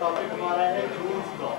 Topic हमारा है joules law.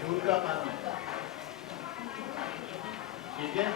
Joule का कानून, ठीक है।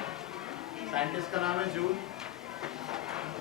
साइंटिस्ट का नाम है जूल।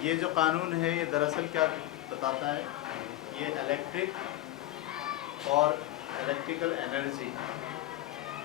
ये जो कानून है ये दरअसल क्या बताता है, ये इलेक्ट्रिक और इलेक्ट्रिकल एनर्जी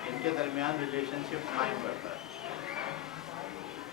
इनके दरमियान रिलेशनशिप कायम करता है।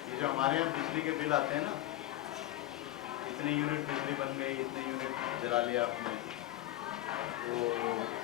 ये जो हमारे यहाँ बिजली के बिल आते हैं ना, इतने यूनिट बिजली बन गई, इतने यूनिट जला लिया आपने, तो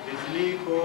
बिजली को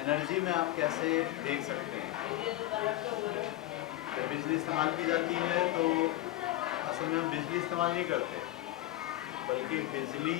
एनर्जी में आप कैसे देख सकते हैं। जब बिजली इस्तेमाल की जाती है तो असल में हम बिजली इस्तेमाल नहीं करते, बल्कि बिजली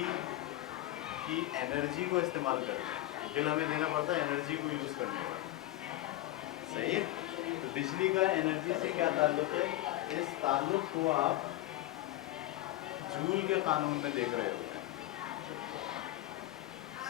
की एनर्जी को इस्तेमाल करते हैं। बिल हमें देना पड़ता है एनर्जी को यूज़ करने का, सही है। तो बिजली का एनर्जी से क्या ताल्लुक है, इस ताल्लुक को आप जूल के कानून में देख रहे होते हैं,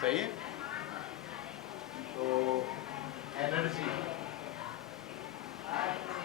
सही है। तो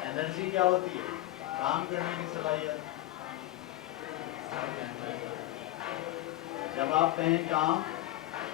एनर्जी क्या होती है, काम करने की सलाहियत। जब आप कहें काम,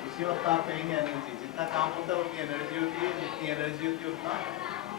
उसी वक्त आप कहेंगे एनर्जी। जितना काम होता है उतनी एनर्जी होती है, जितनी एनर्जी होती है उतना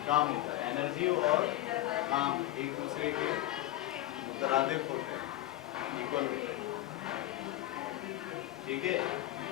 काम होता है। एनर्जी और काम एक दूसरे के मुतरादिफ होते हैं, इक्वल होते हैं, ठीक है।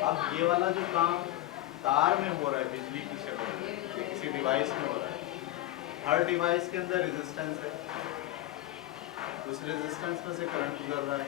अब ये वाला जो काम तार में हो रहा है बिजली की शक्ल में, किसी डिवाइस में हो रहा है, हर डिवाइस के अंदर रेजिस्टेंस है, उस रेजिस्टेंस में से करंट गुजर रहा है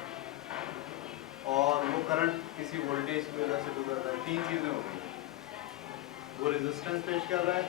और वो करंट किसी वोल्टेज की वजह से गुजर रहा है। तीन चीज़ें होती हैं, वो रेजिस्टेंस पेश कर रहा है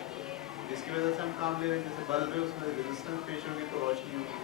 जिसकी वजह से हम काम ले रहे हैं, जैसे बल्ब है उसमें रेजिस्टेंस पेश होगी तो रोशनी होगी,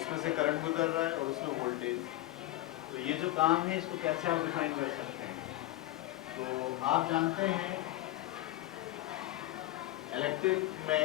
उसमें से करंट गुजर रहा है और उसमें वोल्टेज। तो ये जो काम है इसको कैसे आप डिफाइन कर सकते हैं। तो आप जानते हैं इलेक्ट्रिक में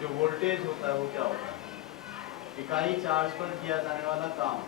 जो वोल्टेज होता है वो क्या होता है, इकाई चार्ज पर किया जाने वाला काम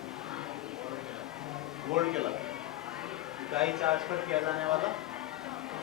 वोल्ट कहलाता है। इकाई चार्ज पर किया जाने वाला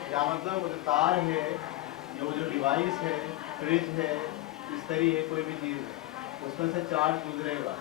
क्या मतलब, वो जो तार है या वो जो डिवाइस है, फ्रिज है, इस्त्री है, कोई भी चीज़ है, उसमें से चार्ज गुजरेगा।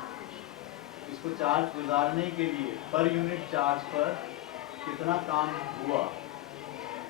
इसको चार्ज गुजारने के लिए पर यूनिट चार्ज पर कितना काम हुआ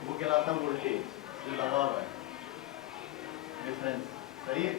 वो कहलाता है वोल्टेज, जो लगा हुआ है डिफरेंस, सही है।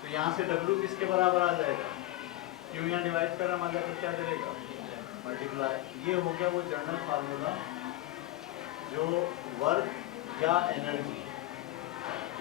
तो यहाँ से W किसके बराबर आ जाएगा, क्यों यहाँ डिवाइड कर रहा है, क्या करेगा, मल्टीप्लाई। ये हो गया वो जनरल फार्मूला जो वर्क या एनर्जी,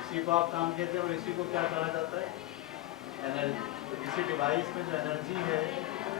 इसी को आप काम कहते हैं और इसी को क्या कहा जाता है, एनर्जी। तो किसी डिवाइस में जो एनर्जी है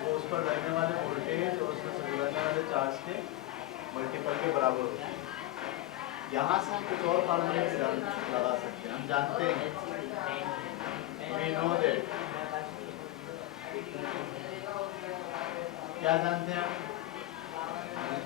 वो उस पर लगने वाले वोल्टेज और उसमें से गुजरने वाले चार्ज के मल्टीपल के बराबर होती है। यहाँ से हम कुछ और फार्मूले लगा सकते हैं। हम जानते हैं, we know that, क्या जानते हैं हम,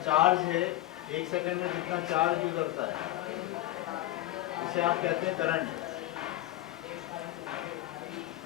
चार्ज है, एक सेकंड में जितना चार्ज गुजरता है उसे आप कहते हैं करंट।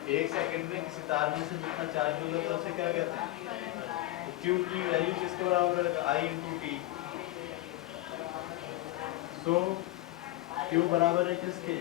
एक सेकंड में किसी तार में से जितना चार्ज गुजरता है उसे क्या कहते हैं, तो Q की वैल्यू किसके बराबर है, I into T। So Q बराबर है किसके,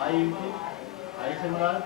I into, I से मुराद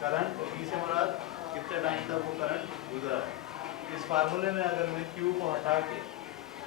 करंट और T से मुराद कितने टाइम तक वो करंट गुजरा है। इस फार्मूले में अगर मैं Q को हटा के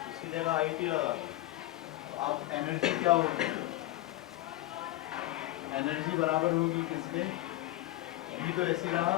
उसकी जगह IT लगा दूं तो अब एनर्जी क्या होगी, एनर्जी बराबर होगी किसके, V तो ऐसी रहा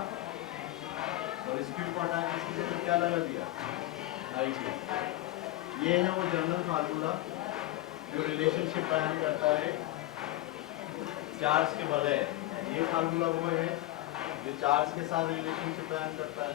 और इस Q को हटा के इसकी जगह क्या लगा दिया, IT। ये है वो जनरल फार्मूला जो रिलेशनशिप बयान करता है चार्ज के बगैर। ये फार्मूला वो है जो चार्ज के साथ रिलेशनशिप बयान करता है।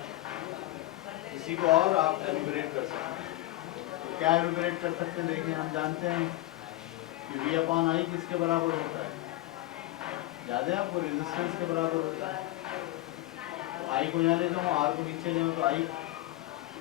इसी को और आप एलिब्रेट कर सकते हैं। तो क्या एलिब्रेट कर सकते हैं, देखिए हम जानते हैं कि V अपॉन I किसके बराबर होता है, याद है आपको, रेजिस्टेंस के बराबर होता है। तो I को यहाँ ले जाऊँ, R को नीचे जाऊँ तो I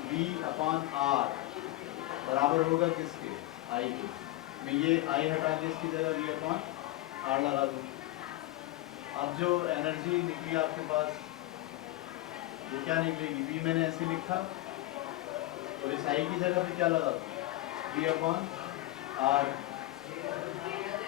V अपॉन R बराबर होगा किसके, I के। मैं ये I हटा के इसकी जगह V अपॉन R लगा दूँ। अब जो एनर्जी निकली आपके पास वो क्या निकलेगी, V मैंने ऐसे लिखा और इस I की जगह पे क्या लगा दूँ, V upon R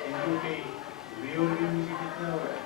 into T। V और V मिलके कितने हो गए,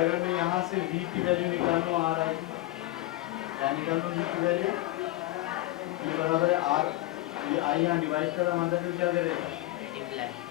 अगर मैं यहाँ से V की वैल्यू निकालूँ आ रहा है, क्या निकालूँ V की वैल्यू, ये बराबर है R, ये I यहाँ डिवाइड कर रहा हूँ, मतलब क्या करेगा,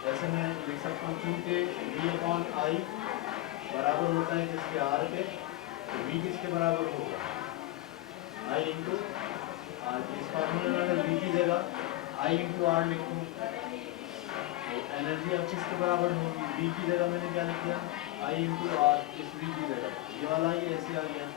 ऐसे मैं लिख सकता हूँ क्योंकि V/I बराबर होता है किसके, R के, तो V किसके बराबर होगा, I इंटू R। इस फार्मूले में अगर V की जगह I इंटू R लिखूँ तो एनर्जी अब किसके बराबर होगी, V की जगह मैंने क्या लिख दिया, I इंटू R, इस V की जगह ये वाला ही ऐसे आ गया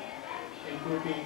इंटू T,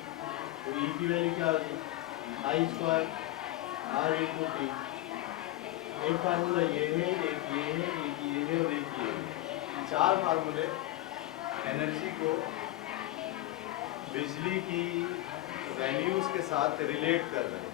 तो E की वैल्यू क्या आ गई, I square R into T। एक फार्मूला ये है, एक ये है, एक ये है और एक ये है। चार फार्मूले एनर्जी को बिजली की वैल्यूज के साथ रिलेट कर रहे हैं।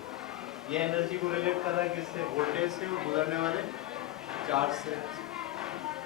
ये एनर्जी को रिलेट कर रहा है किससे, वोल्टेज से और गुजरने वाले चार्ज से।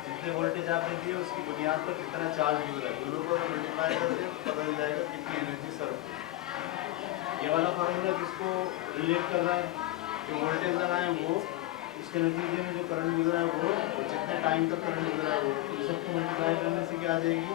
जितने वोल्टेज आपने दिए उसकी बुनियाद पर कितना चार्ज गुजरा है, दोनों को मल्टीप्लाई करते हैं तो पता चल जाएगा कितनी एनर्जी सर्व हुई। ये वाला फार्मूला किसको रिलेट कर रहा है, जो वोल्टेज लगाए वो, उसके नतीजे में जो करंट गुजरा है वो, और जितने टाइम तक करंट गुजरा है वो, इन सबको मल्टीप्लाई करने से क्या आ जाएगी,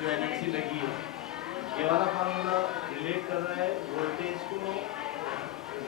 जो एनर्जी लगी है। ये वाला फार्मूला रिलेट कर रहा है वोल्टेज को,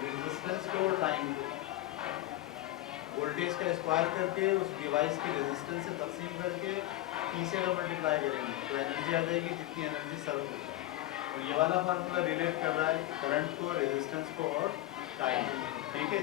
रेजिस्टेंस को और टाइम को। वोल्टेज का स्क्वायर करके उस डिवाइस के रेजिस्टेंस से तकसीम करके T से अगर मल्टीप्लाई करेंगे तो एनर्जी आ जाएगी जितनी एनर्जी सर्व हो जाए। और ये वाला फार्मूला रिलेट कर रहा है करंट को, रेजिस्टेंस को और टाइम को। ठीक है,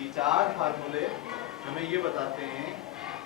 ये चार फार्मूले हमें ये बताते हैं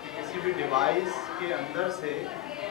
कि किसी भी डिवाइस के अंदर से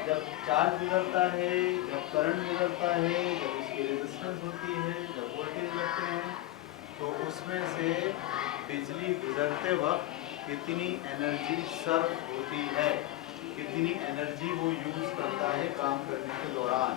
जब चार्ज गुजरता है, जब करंट गुजरता है, जब उसकी रेजिस्टेंस होती है, जब वोल्टेज लगते हैं, तो उसमें से बिजली गुजरते वक्त कितनी एनर्जी सर्व होती है, कितनी एनर्जी वो यूज़ करता है काम करने के दौरान,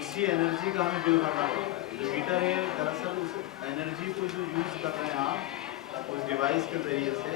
उसी एनर्जी का हमें बिल भरना पड़ता है। जो मीटर है दरअसल उस एनर्जी को जो यूज़ कर रहे हैं आप उस डिवाइस के ज़रिए से,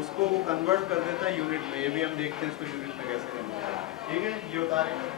उसको वो कन्वर्ट कर देता है यूनिट में। ये भी हम देखते हैं इसको यूनिट में कैसे कन्वर्ट करते हैं। ठीक है, ये बता रहे हैं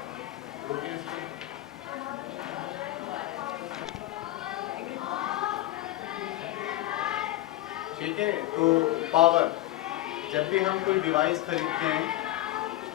ठीक है। तो पावर, जब भी हम कोई डिवाइस खरीदते हैं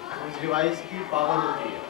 तो उस डिवाइस की पावर होती है।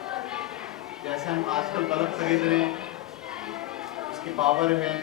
जैसे हम आजकल बल्ब खरीद रहे हैं, उसकी पावर है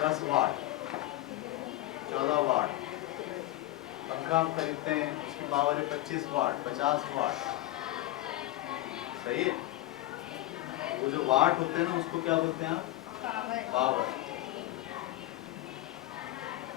10 वाट, 14 वाट। पंखा हम खरीदते हैं, उसकी पावर है 25 वाट, 50 वाट। सही है, वो जो वाट होते हैं ना उसको क्या बोलते हैं आप, पावर।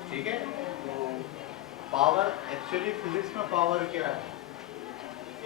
ठीक है, तो पावर एक्चुअली फिजिक्स में पावर क्या है,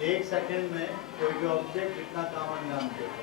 एक सेकंड में कोई भी ऑब्जेक्ट कितना काम अंजाम देगा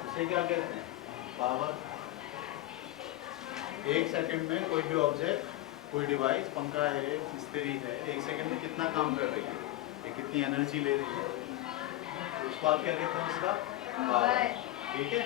उसे क्या कहते हैं, पावर। एक सेकंड में कोई भी ऑब्जेक्ट, कोई डिवाइस, पंखा है, इस्त्री है, एक सेकंड में कितना काम कर रही है, ये कितनी एनर्जी ले रही है, तो उसको आप क्या कहते हैं, उसका पावर। ठीक है,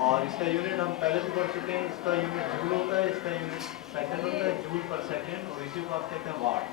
और इसका यूनिट हम पहले भी पढ़ चुके हैं, इसका यूनिट जूल होता है, इसका यूनिट सेकंड होता है, जूल पर सेकंड, और इसी को आप कहते हैं वाट।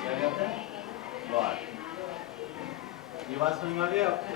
क्या कहते हैं, वाट। ये बात समझ में आ गई आपको?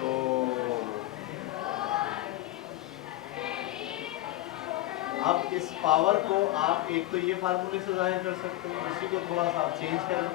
तो अब इस पावर को आप एक तो ये फार्मूले से जाहिर कर सकते हो, इसी को थोड़ा सा आप चेंज करें।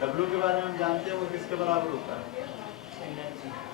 W के बारे में हम जानते हैं, वो किसके बराबर होता है,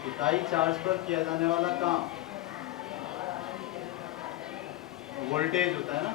इकाई चार्ज पर किया जाने वाला काम, वोल्टेज होता है ना।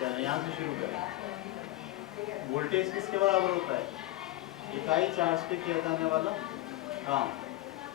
चलिए यहाँ से शुरू करें। वोल्टेज किसके बराबर होता है, इकाई चार्ज पे किया जाने वाला काम।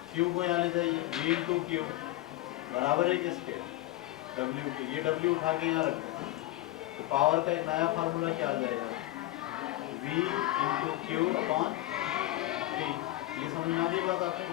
Q को यहाँ ले जाइए, V इंटू क्यू बराबर है किसके, W के। ये W उठा के यहाँ रख दें, तो पावर का एक नया फार्मूला क्या आ जाएगा, V into Q upon T। ये समझ में आ गई बात आपको?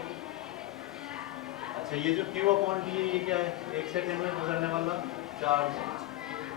अच्छा, ये जो Q अपॉन T है, ये क्या है, एक सेकंड में गुजरने वाला चार्ज।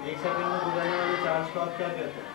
एक सेकंड में गुजरने वाले चार्ज को आप क्या कहते हैं,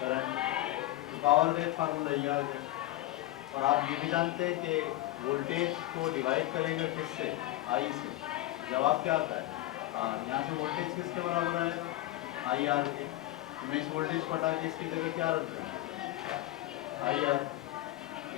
करंट। तो पावर का एक फार्मूला ये आ गया। और आप ये भी जानते हैं कि वोल्टेज को डिवाइड करेंगे किससे, I से। जवाब क्या आता है, यहाँ से वोल्टेज किसके बराबर आएगा, IR के। मैं इस वोल्टेज को हटा के इसकी जगह क्या रख दूँ, IR।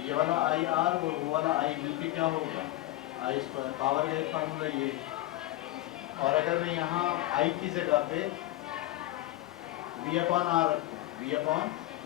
ये वाला IR और वो वाला I मिलके क्या होगा, I स्क्वायर। पावर का एक फार्मूला ये। और अगर मैं यहाँ I की जगह पे V/R रखूँ V अपॉन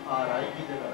आर, आई की जगह।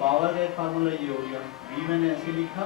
पावर का एक फार्मूला ये हो गया, V मैंने ऐसे लिखा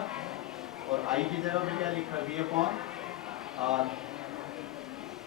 और आई की जगह पे क्या लिखा, V अपॉन आर।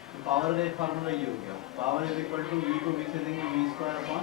तो पावर का एक फार्मूला ये हो गया, power is equal to V को V से देंगे V स्क्वायर अपॉन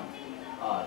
आर।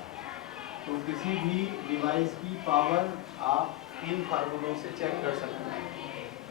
तो किसी भी डिवाइस की पावर आप इन फार्मूलों से चेक कर सकते हैं।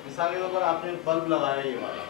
मिसाल के तौर पर आपने बल्ब लगाया ये वाला,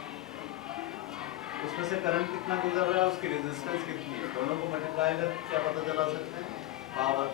उसमें से करंट कितना गुजर रहा है, उसकी रेजिस्टेंस कितनी है, दोनों को मल्टीप्लाई कर क्या पता चला सकते हैं, पावर।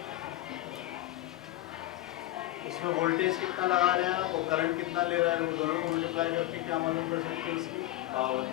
उसमें वोल्टेज कितना लगा रहे हैं वो करंट कितना ले रहा है, वो दोनों को मल्टीप्लाई करके क्या मालूम कर सकते हैं, उसकी पावर।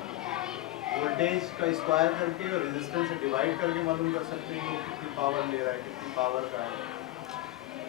वोल्टेज का स्क्वायर करके और रेजिस्टेंस से डिवाइड करके मालूम कर सकते हैं कि वो कितनी पावर ले रहा है, कितनी पावर का है।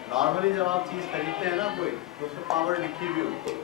नॉर्मली जब आप चीज़ खरीदते हैं ना कोई, तो उसमें पावर लिखी हुई होती है।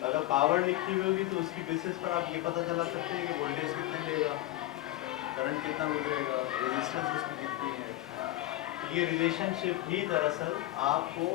अगर पावर लिखी हुई होगी तो उसकी बेसिस पर आप ये पता चला सकते हैं कि वोल्टेज कितने लेगा, करंट कितना गुजरेगा, रेजिस्टेंस उसकी कितनी है। ये रिलेशनशिप ही दरअसल आपको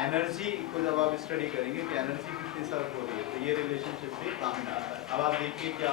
एनर्जी को जब आप स्टडी करेंगे कि एनर्जी कितनी सर्व हो रही है, तो ये रिलेशनशिप भी काम में आता है। अब आप देखिए क्या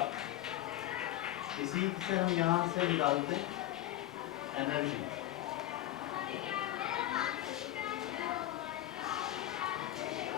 इसी से हम यहाँ से निकालते हैं एनर्जी।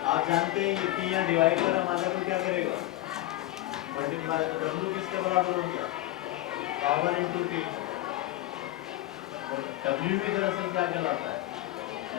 आप जानते हैं ये P या डिवाइडर हमारा तो क्या करेगा, मल्टीप्लाई, तो W किसके बराबर हो गया, पावर इंटू T। और W भी दरअसल क्या कहलाता है,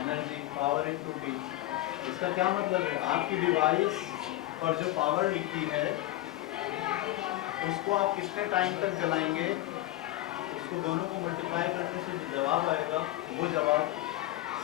एनर्जी, पावर इंटू T। इसका क्या मतलब है, आपकी डिवाइस पर जो पावर लिखी है उसको आप कितने टाइम तक जलाएंगे, उसको दोनों को मल्टीप्लाई करने से जो जवाब आएगा वो जवाब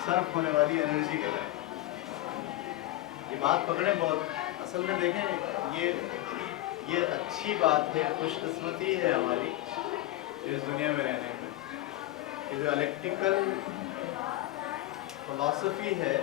सर्व होने वाली एनर्जी कहलाएगा। ये बात पकड़े बहुत, असल में देखें ये अच्छी बात है, खुशकिस्मती है हमारी इस दुनिया में रहने में कि जो इलेक्ट्रिकल फिलॉसफी है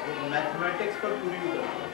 वो मैथमेटिक्स पर पूरी उतरती है।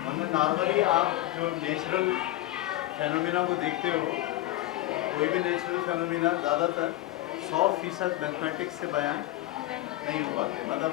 मतलब नॉर्मली आप जो नेचुरल फेनोमेना को देखते हो, कोई भी नेचुरल फेनोमेना ज़्यादातर 100% मैथमेटिक्स से बयान नहीं हो पाते। मतलब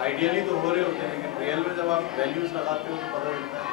आइडियली तो हो रहे होते हैं, लेकिन रियल में जब आप वैल्यूज़ लगाते हो तो पता चलता है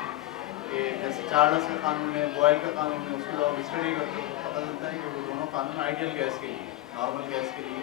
कि जैसे चार्ल्स का कानून है, बॉयल का कानून है, उसको जब आप स्टडी करते हो तो पता चलता है कि वो दोनों कानून आइडियल गैस के लिए, नॉर्मल गैस के लिए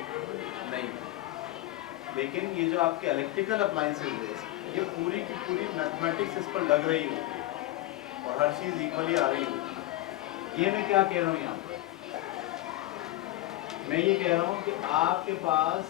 नहीं है। लेकिन ये जो आपके इलेक्ट्रिकल अप्लाइंसेज है, ये पूरी की पूरी मैथमेटिक्स इस पर लग रही होती है और हर चीज़ इक्वली आ रही होती है। ये मैं क्या कह रहा हूँ यहाँ पर, मैं ये कह रहा हूँ कि आपके पास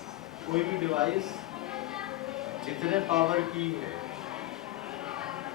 कोई भी डिवाइस जितने पावर की है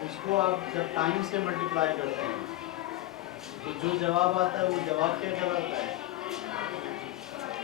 उसको आप जब टाइम से मल्टीप्लाई करते हैं तो जो जवाब आता है वो जवाब क्या कहलाता है,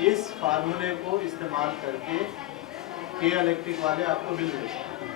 इस फार्मूले को इस्तेमाल करके के इलेक्ट्रिक वाले आपको बिल भेजते हैं।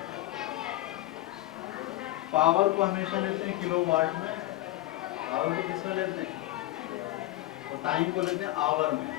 पावर को हमेशा लेते हैं किलोवाट में, पावर को किसमें लेते हैं, और टाइम को लेते हैं आवर में,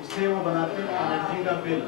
उससे वो बनाते हैं एनर्जी का बिल।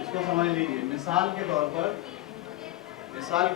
इसको समझ लीजिए, मिसाल के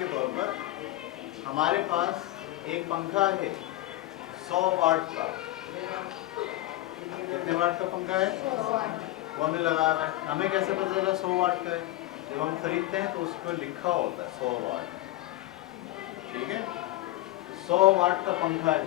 तौर पर हमारे पास एक पंखा है 100 वाट का। कितने वाट का पंखा है, वो हमने लगाया है। हमें कैसे पता चला 100 वाट का है, जब हम खरीदते हैं तो उस पर लिखा होता है 100 वाट, ठीक है। 100 वाट का पंखा है,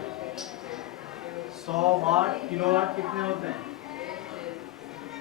100 वाट, किलोवाट कितने होते हैं,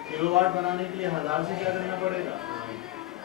किलोवाट बनाने के लिए 1000 से क्या करना पड़ेगा,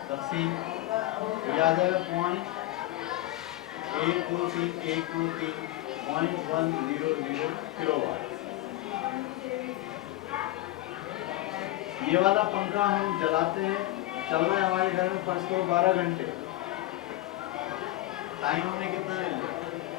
तकसीम, ये आ जाएगा 0.123 किलोवाट। ये वाला पंखा हम जलाते हैं, चल रहा है हमारे घर में फर्स्ट को 12 घंटे, टाइम हमने कितना ले लिया,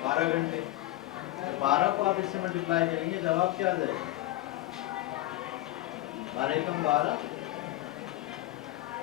12 घंटे। 12 को आप इससे मल्टीप्लाई करेंगे, जवाब क्या आ जाएगा, 12 एकम 12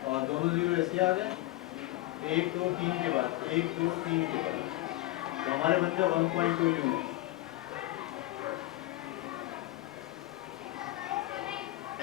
और दोनों जीरो ऐसे आ गए, 1 2 3 के बाद 1 2 3 के बाद, तो हमारे बन गया 1.2 यूनिट।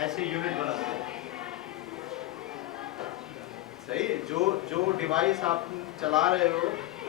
ऐसे यूनिट बनाते हैं, सही। जो डिवाइस आप चला रहे हो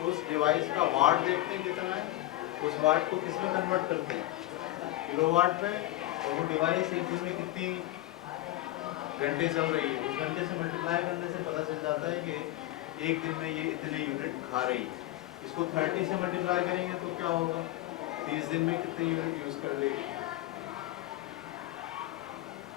उस डिवाइस का वाट देखते हैं कितना है, उस वाट को किस में कन्वर्ट करते हैं, किलोवाट में, और वो डिवाइस एक दिन में कितनी घंटे चल रही है, उस घंटे से मल्टीप्लाई करने से पता चल जाता है कि एक दिन में ये इतने यूनिट खा रही है। इसको 30 से मल्टीप्लाई करेंगे तो क्या होगा, 30 दिन में कितने यूनिट यूज कर लेगी?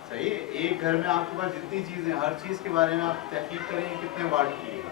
सही है। एक घर में आपके पास जितनी चीजें, हर चीज के बारे में आप तहकीक करेंगे कितने वाट की है।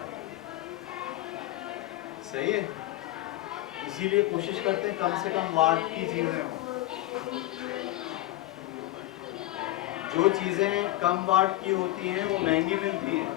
सही है। इसीलिए कोशिश करते हैं कम से कम वाट की चीजें हों। जो चीजें कम वाट की होती हैं वो महंगी मिलती हैं,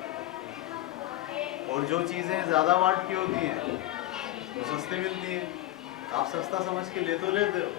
और जो चीजें ज्यादा वाट की होती हैं वो सस्ती मिलती हैं। आप सस्ता समझ के ले तो लेते हो,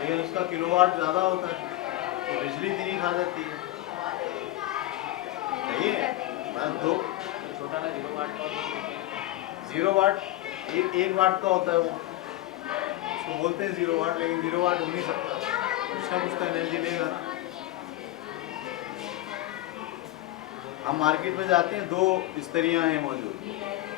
लेकिन उसका किलोवाट ज्यादा होता है तो बिजली इतनी खा जाती है। सही है। बस दो छोटा ना 0 वाट का 0 वाट, एक वाट का होता है वो, उसको बोलते हैं 0 वाट, लेकिन 0 वाट हो नहीं सकता, कुछ ना कुछ तो एनर्जी लेगा। हम मार्केट में जाते हैं, 2 इस्तरियाँ हैं मौजूद,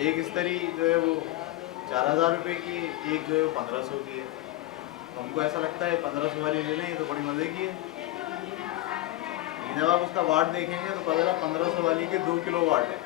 एक इस्तरी जो है वो 4000 रुपये की, एक जो है वो 1500 की है। तो हमको ऐसा लगता है 1500 वाली ले लें, ये तो बड़ी मज़े की है। जब आप उसका वाट देखेंगे तो पता चला 1500 वाली के 2 किलो वाट है,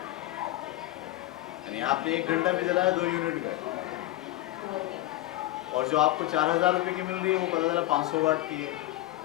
यानी आपने 1 घंटा भी चलाया 2 यूनिट का। और जो आपको 4000 रुपये की मिल रही है वो पता चला 500 वाट की है।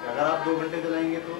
अगर आप 2 घंटे चलाएंगे तो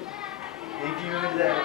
1 ही यूनिट जाएगा,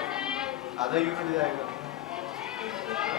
आधा यूनिट जाएगा।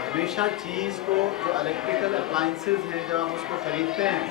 हमेशा चीज़ को, जो इलेक्ट्रिकल अप्लाइंसेस हैं, जब हम उसको ख़रीदते हैं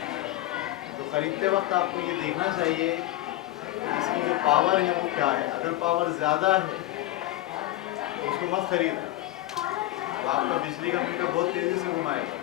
तो ख़रीदते वक्त आपको ये देखना चाहिए कि इसकी जो पावर है वो क्या है। अगर पावर ज़्यादा है तो उसको मत खरीदें, तो आपका बिजली का मीटर बहुत तेज़ी से घुमाएगा।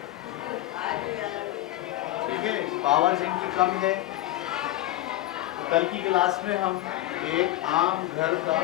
ठीक है। पावर जिनकी कम है, तो कल की क्लास में हम एक आम घर का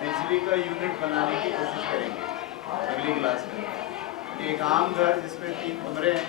बिजली का यूनिट बनाने की कोशिश करेंगे। अगली क्लास में एक आम घर जिसमें 3 कमरे हैं,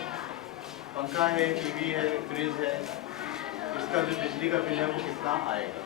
पंखा है, टीवी है, फ्रिज है, इसका जो बिजली का बिल है वो कितना आएगा।